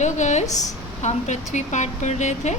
Hello girls, हम पृथ्वी पाठ पढ़ रहे थे।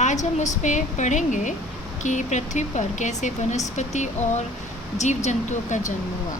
आज हम उसमें पढ़ेंगे कि पृथ्वी पर कैसे वनस्पति और जीव जंतुओं का जन्म हुआ।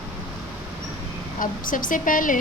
अब सबसे पहले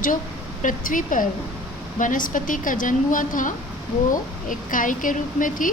जो पृथ्वी पर वनस्पति का जन्म हुआ था वो एक काई के रूप में थी।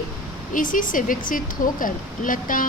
इसी से विकसित होकर लता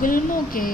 गुल्मों के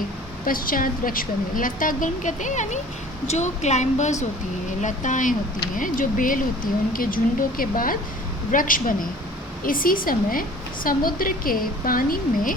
पश्चात वृक्ष बने। लता गुल्म कहते हैं यानी जो क्लाइंबर्स होती हैं, लताएं होती हैं, जो बेल होती हैं, उनके झुंडों के बाद वृक्ष बने। इसी समय समुद्र के पानी में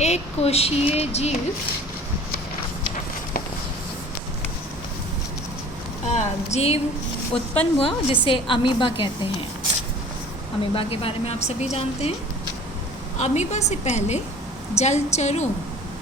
एक कोशीय जीव उत्पन्न हुआ जिसे अमीबा कहते हैं। अमीबा के बारे में आप सभी जानते हैं। अमीबा से पहले जलचरों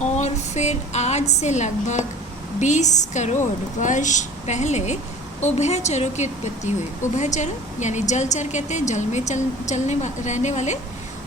और फिर आज से लगभग 20 करोड़ वर्ष पहले उभयचरों की उत्पत्ति हुई। उभयचर यानी जलचर कहते हैं जल में रहने वाले,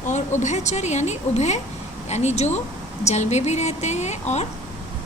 और उभयचर यानी उभय यानी जो जल में भी रहते हैं और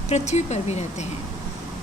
पृथ्वी पर भी रहते हैं,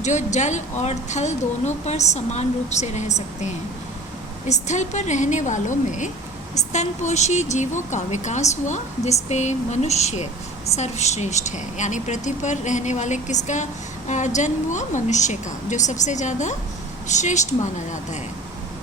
जो जल और थल दोनों पर समान रूप से रह सकते हैं। स्थल पर रहने वालों में स्तनपोषी जीवों का विकास हुआ जिसमें मनुष्य सर्वश्रेष्ठ है। यानी पृथ्वी पर रहने वाले किसका जन्म हुआ? मनुष्य का, जो सबसे ज़्यादा श्रेष्ठ माना जाता है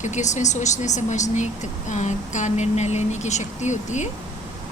क्योंकि उसमें सोचने समझने का निर्णय लेने की शक्ति होती है।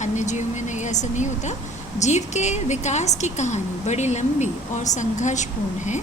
अन्य जीव में नहीं, ऐसा नहीं होता। जीव के विकास की कहानी बड़ी लंबी और संघर्षपूर्ण है।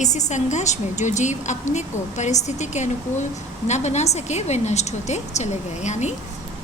इसी संघर्ष में जो जीव अपने को परिस्थिति के अनुकूल न बना सके वे नष्ट होते चले गए। यानी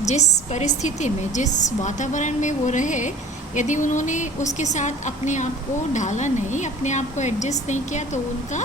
जिस परिस्थिति में, जिस वातावरण में वो रहे, यदि उन्होंने उसके साथ अपने आप को ढाला नहीं, अपने आप को एडजस्ट नहीं किया तो उनका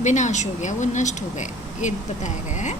विनाश हो गया, वो नष्ट हो गए, ये बताया गया है।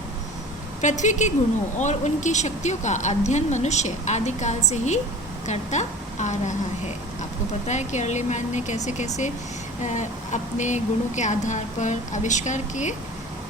पृथ्वी के गुणों और उनकी शक्तियों का अध्ययन मनुष्य आदिकाल से ही करता आ रहा है। आपको पता है कि अर्ली मैन ने कैसे कैसे अपने गुणों के आधार पर आविष्कार किए।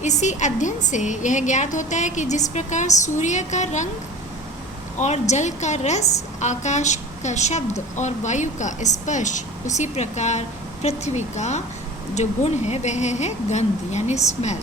इसी अध्ययन से यह ज्ञात होता है कि जिस प्रकार सूर्य का रंग और जल का रस, आकाश का शब्द और वायु का स्पर्श, उसी प्रकार पृथ्वी का जो गुण है वह है गंध यानी स्मेल।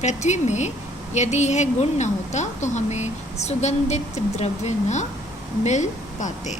पृथ्वी में यदि यह गुण न होता तो हमें सुगंधित द्रव्य न मिल पाते।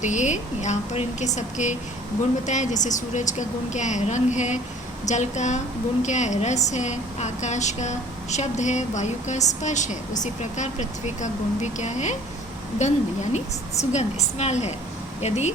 तो ये यहाँ पर इनके सबके गुण बताए। जैसे सूरज का गुण क्या है? रंग है। जल का गुण क्या है? रस है। आकाश का शब्द है। वायु का स्पर्श है। उसी प्रकार पृथ्वी का गुण भी क्या है? गंध यानी सुगंध, स्मेल है। यदि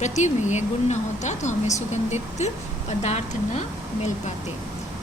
पृथ्वी में यह गुण न होता तो हमें सुगंधित पदार्थ न मिल पाते।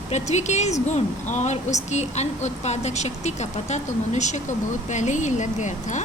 पृथ्वी के इस गुण और उसकी अन्न उत्पादक शक्ति का पता तो मनुष्य को बहुत पहले ही लग गया था,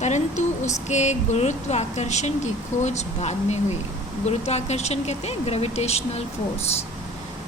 परंतु उसके गुरुत्वाकर्षण की खोज बाद में हुई। गुरुत्वाकर्षण कहते हैं ग्रेविटेशनल फोर्स।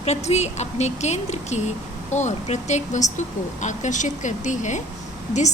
पृथ्वी अपने केंद्र की ओर प्रत्येक वस्तु को आकर्षित करती है। जिस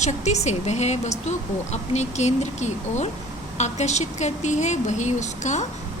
शक्ति से वह वस्तुओं को अपने केंद्र की ओर आकर्षित करती है वही उसका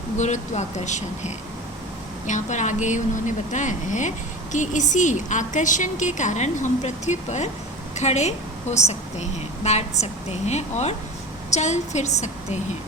गुरुत्वाकर्षण है। यहाँ पर आगे उन्होंने बताया है कि इसी आकर्षण के कारण हम पृथ्वी पर खड़े हो सकते हैं, बैठ सकते हैं और चल फिर सकते हैं।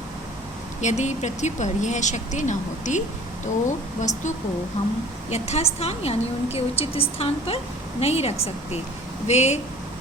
यदि पृथ्वी पर यह शक्ति न होती तो वस्तु को हम यथास्थान यानी उनके उचित स्थान पर नहीं रख सकते। वे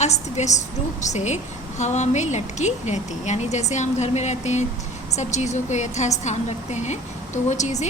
अस्त व्यस्त रूप से हवा में लटकी रहती। यानी जैसे हम घर में रहते हैं, सब चीज़ों को यथास्थान रखते हैं तो वो चीज़ें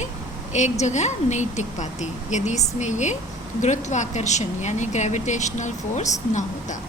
एक जगह नहीं टिक पाती यदि इसमें ये गुरुत्वाकर्षण यानी ग्रेविटेशनल फोर्स ना होता।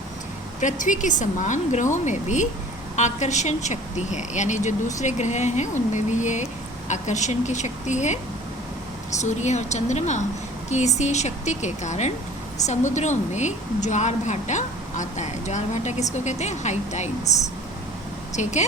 पृथ्वी के समान ग्रहों में भी आकर्षण शक्ति है। यानी जो दूसरे ग्रह हैं उनमें भी ये आकर्षण की शक्ति है। सूर्य और चंद्रमा की इसी शक्ति के कारण समुद्रों में ज्वार भाटा आता है। ज्वार भाटा किसको कहते हैं? High tides. ठीक है।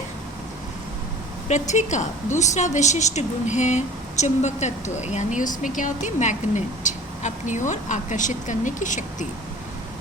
पृथ्वी का दूसरा विशिष्ट गुण है चुंबकत्व। यानी उसमें क्या होती है? मैग्नेट, अपनी ओर आकर्षित करने की शक्ति।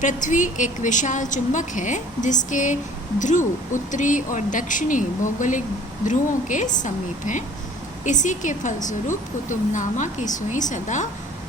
पृथ्वी एक विशाल चुंबक है जिसके ध्रुव उत्तरी और दक्षिणी भौगोलिक ध्रुवों के समीप हैं। इसी के फलस्वरूप कुतुबनामा की सुई सदा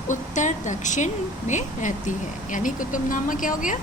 उत्तर दक्षिण में रहती है। यानी कुतुबनामा क्या हो गया?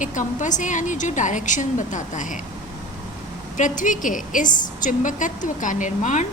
एक कंपास है, यानी जो डायरेक्शन बताता है। पृथ्वी के इस चुंबकत्व का निर्माण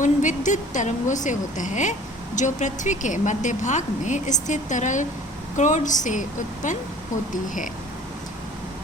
उन विद्युत तरंगों से होता है जो पृथ्वी के मध्य भाग में स्थित तरल क्रोड से उत्पन्न होती है।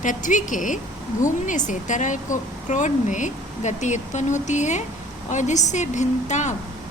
पृथ्वी के घूमने से तरल क्रोड में गति उत्पन्न होती है और जिससे भिन्नता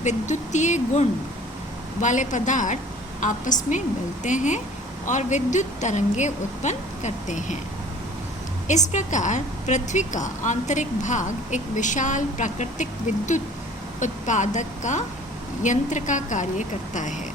विद्युतीय गुण वाले पदार्थ आपस में मिलते हैं और विद्युत तरंगे उत्पन्न करते हैं। इस प्रकार पृथ्वी का आंतरिक भाग एक विशाल प्राकृतिक विद्युत उत्पादक का यंत्र का कार्य करता है।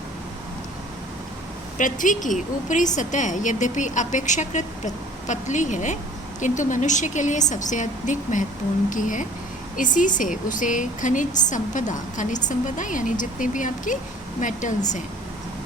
पृथ्वी की ऊपरी सतह यद्यपि अपेक्षाकृत पतली है किंतु मनुष्य के लिए सबसे अधिक महत्वपूर्ण की है। इसी से उसे खनिज संपदा यानी जितने भी आपकी मेटल्स हैं,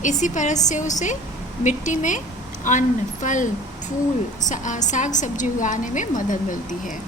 इसी परत से उसे मिट्टी में अन्न, फल, फूल, साग सब्जी उगाने में मदद मिलती है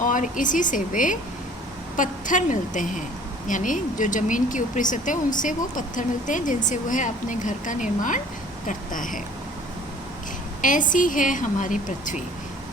और इसी से वे पत्थर मिलते हैं, यानी जो ज़मीन की ऊपरी सतह उनसे वो पत्थर मिलते हैं जिनसे वह अपने घर का निर्माण करता है। ऐसी है हमारी पृथ्वी,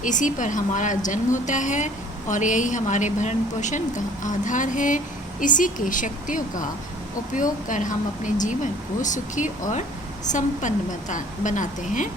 इसी पर हमारा जन्म होता है और यही हमारे भरण पोषण का आधार है। इसी की शक्तियों का उपयोग कर हम अपने जीवन को सुखी और संपन्न बनाते हैं।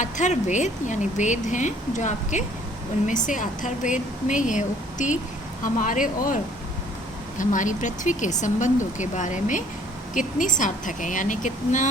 अथर्ववेद यानी वेद हैं जो आपके, उनमें से अथर्ववेद में यह उक्ति हमारे और हमारी पृथ्वी के संबंधों के बारे में कितनी सार्थक है, यानी कितना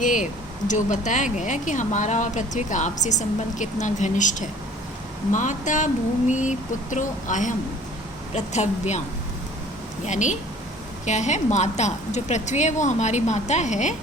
ये जो बताया गया कि हमारा और पृथ्वी का आपसी संबंध कितना घनिष्ठ है। माता भूमि पुत्रो अयम पृथव्याम, यानी क्या है, माता जो पृथ्वी है वो हमारी माता है।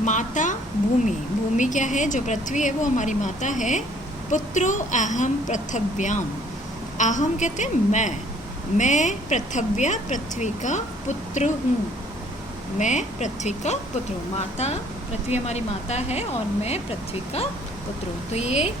माता भूमि क्या है, जो पृथ्वी है वो हमारी माता है। पुत्रो अहम पृथव्याम, अहम कहते हैं मैं पृथव्या पृथ्वी का पुत्र हूँ, मैं पृथ्वी का पुत्र हूँ। माता पृथ्वी हमारी माता है और मैं पृथ्वी का पुत्र हूँ। तो ये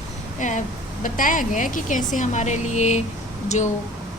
बताया गया कि कैसे हमारे लिए जो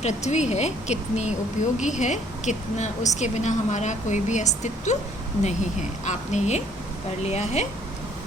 पृथ्वी है कितनी उपयोगी है, कितना उसके बिना हमारा कोई भी अस्तित्व नहीं है। आपने ये पढ़ लिया है।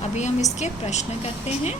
अभी हम इसके प्रश्न करते हैं।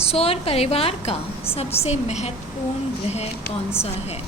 सौर परिवार का सबसे महत्वपूर्ण ग्रह कौन सा है?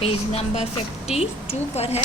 पेज नंबर 52 पर है।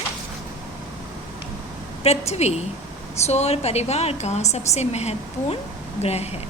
पृथ्वी सौर परिवार का सबसे महत्वपूर्ण ग्रह है।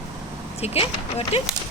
ठीक है, व्हाट इज?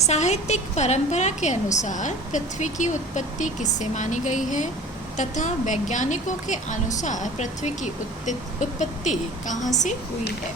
साहित्यिक परंपरा के अनुसार पृथ्वी की उत्पत्ति किससे मानी गई है तथा वैज्ञानिकों के अनुसार पृथ्वी की उत्पत्ति कहाँ से हुई है?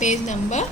Page number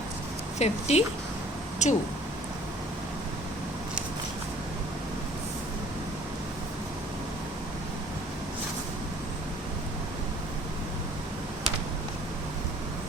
52।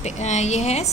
यह है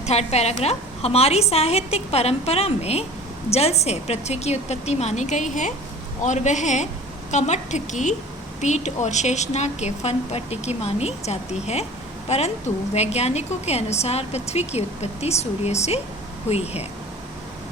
थर्ड पैराग्राफ। हमारी साहित्यिक परंपरा में जल से पृथ्वी की उत्पत्ति मानी गई है और वह कमठ की पीठ और शेषनाग के फन पर टिकी मानी जाती है, परंतु वैज्ञानिकों के अनुसार पृथ्वी की उत्पत्ति सूर्य से हुई है।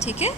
ठीक है,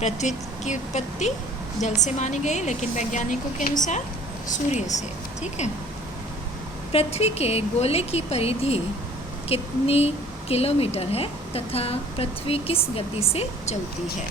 पृथ्वी की उत्पत्ति जल से मानी गई लेकिन वैज्ञानिकों के अनुसार सूर्य से। ठीक है, पृथ्वी के गोले की परिधि कितनी किलोमीटर है तथा पृथ्वी किस गति से चलती है?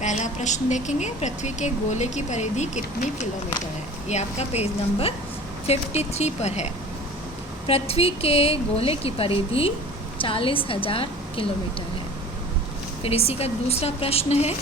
पहला प्रश्न देखेंगे, पृथ्वी के गोले की परिधि कितनी किलोमीटर है? ये आपका पेज नंबर 53 पर है। पृथ्वी के गोले की परिधि 40,000 किलोमीटर है। फिर इसी का दूसरा प्रश्न है,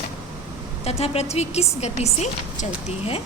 तथा पृथ्वी किस गति से चलती है?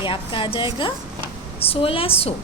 ये आपका आ जाएगा 1600।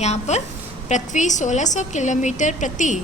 यहाँ पर पृथ्वी 1600 किलोमीटर प्रति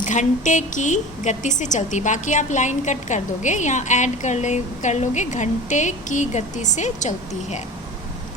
घंटे की गति से चलती, बाकी आप लाइन कट कर दोगे, यहाँ ऐड कर लोगे, घंटे की गति से चलती है।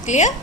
क्लियर?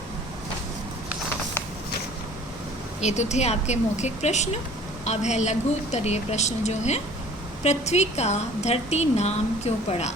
ये तो थे आपके मौखिक प्रश्न। अब है लघु उत्तरीय प्रश्न जो है, पृथ्वी का धरती नाम क्यों पड़ा?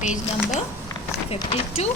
Page number 52।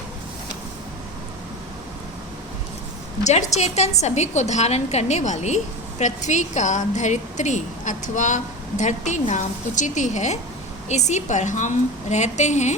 जड़ चेतन सभी को धारण करने वाली पृथ्वी का धरित्री अथवा धरती नाम उचित ही है। इसी पर हम रहते हैं,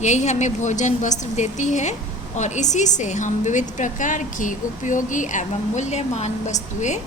यही हमें भोजन वस्त्र देती है और इसी से हम विविध प्रकार की उपयोगी एवं मूल्यवान वस्तुएं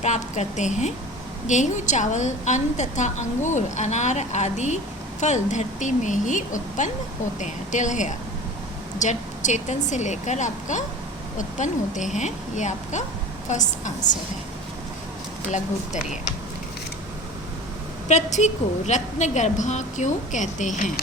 प्राप्त करते हैं। गेहूँ, चावल, अन्न तथा अंगूर, अनार आदि फल धरती में ही उत्पन्न होते हैं। टिल हेयर, जड़ चेतन से लेकर आपका उत्पन्न होते हैं, ये आपका फर्स्ट आंसर है लघु उत्तरीय। पृथ्वी को रत्नगर्भा क्यों कहते हैं?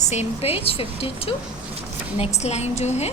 सेम पेज 52 नेक्स्ट लाइन जो है,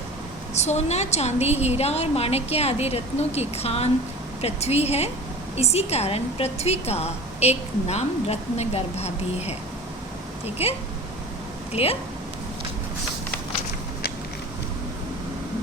सोना चांदी हीरा और माणिक्य आदि रत्नों की खान पृथ्वी है, इसी कारण पृथ्वी का एक नाम रत्नगर्भा भी है। ठीक है, क्लियर?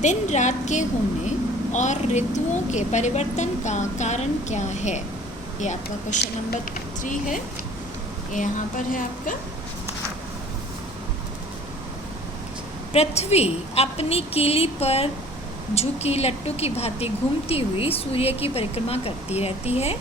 दिन रात के होने और ऋतुओं के परिवर्तन का कारण क्या है? ये आपका क्वेश्चन नंबर 3 है, ये यहाँ पर है आपका। पृथ्वी अपनी कीली पर झुकी लट्टू की भांति घूमती हुई सूर्य की परिक्रमा करती रहती है।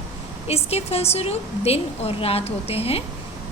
इसके फलस्वरूप दिन और रात होते हैं,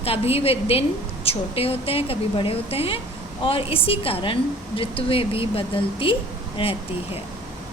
कभी वे दिन छोटे होते हैं कभी बड़े होते हैं, और इसी कारण ऋतुएं भी बदलती रहती है।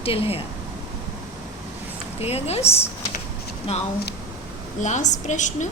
Till here clear girls? Now last प्रश्न,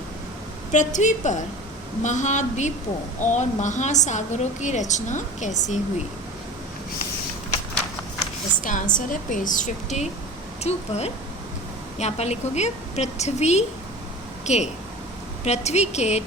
पृथ्वी पर महाद्वीपों और महासागरों की रचना कैसे हुई? इसका आंसर है पेज 52 पर। यहाँ पर लिखोगे पृथ्वी के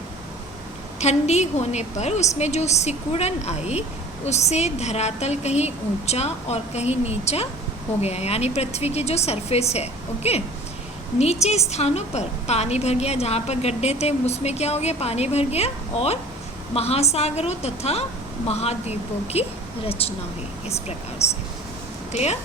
ठंडी होने पर उसमें जो सिकुड़न आई उससे धरातल कहीं ऊंचा और कहीं नीचा हो गया, यानी पृथ्वी की जो सरफेस है, ओके, नीचे स्थानों पर पानी भर गया, जहाँ पर गड्ढे थे उसमें क्या हो गया, पानी भर गया, और महासागरों तथा महाद्वीपों की रचना हुई इस प्रकार से। क्लियर?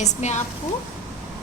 इसमें आपको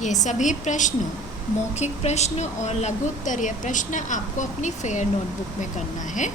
ये सभी प्रश्न, मौखिक प्रश्न और लघु उत्तरीय प्रश्न आपको अपनी फेयर नोटबुक में करना है।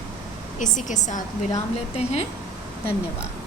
इसी के साथ विराम लेते हैं। धन्यवाद।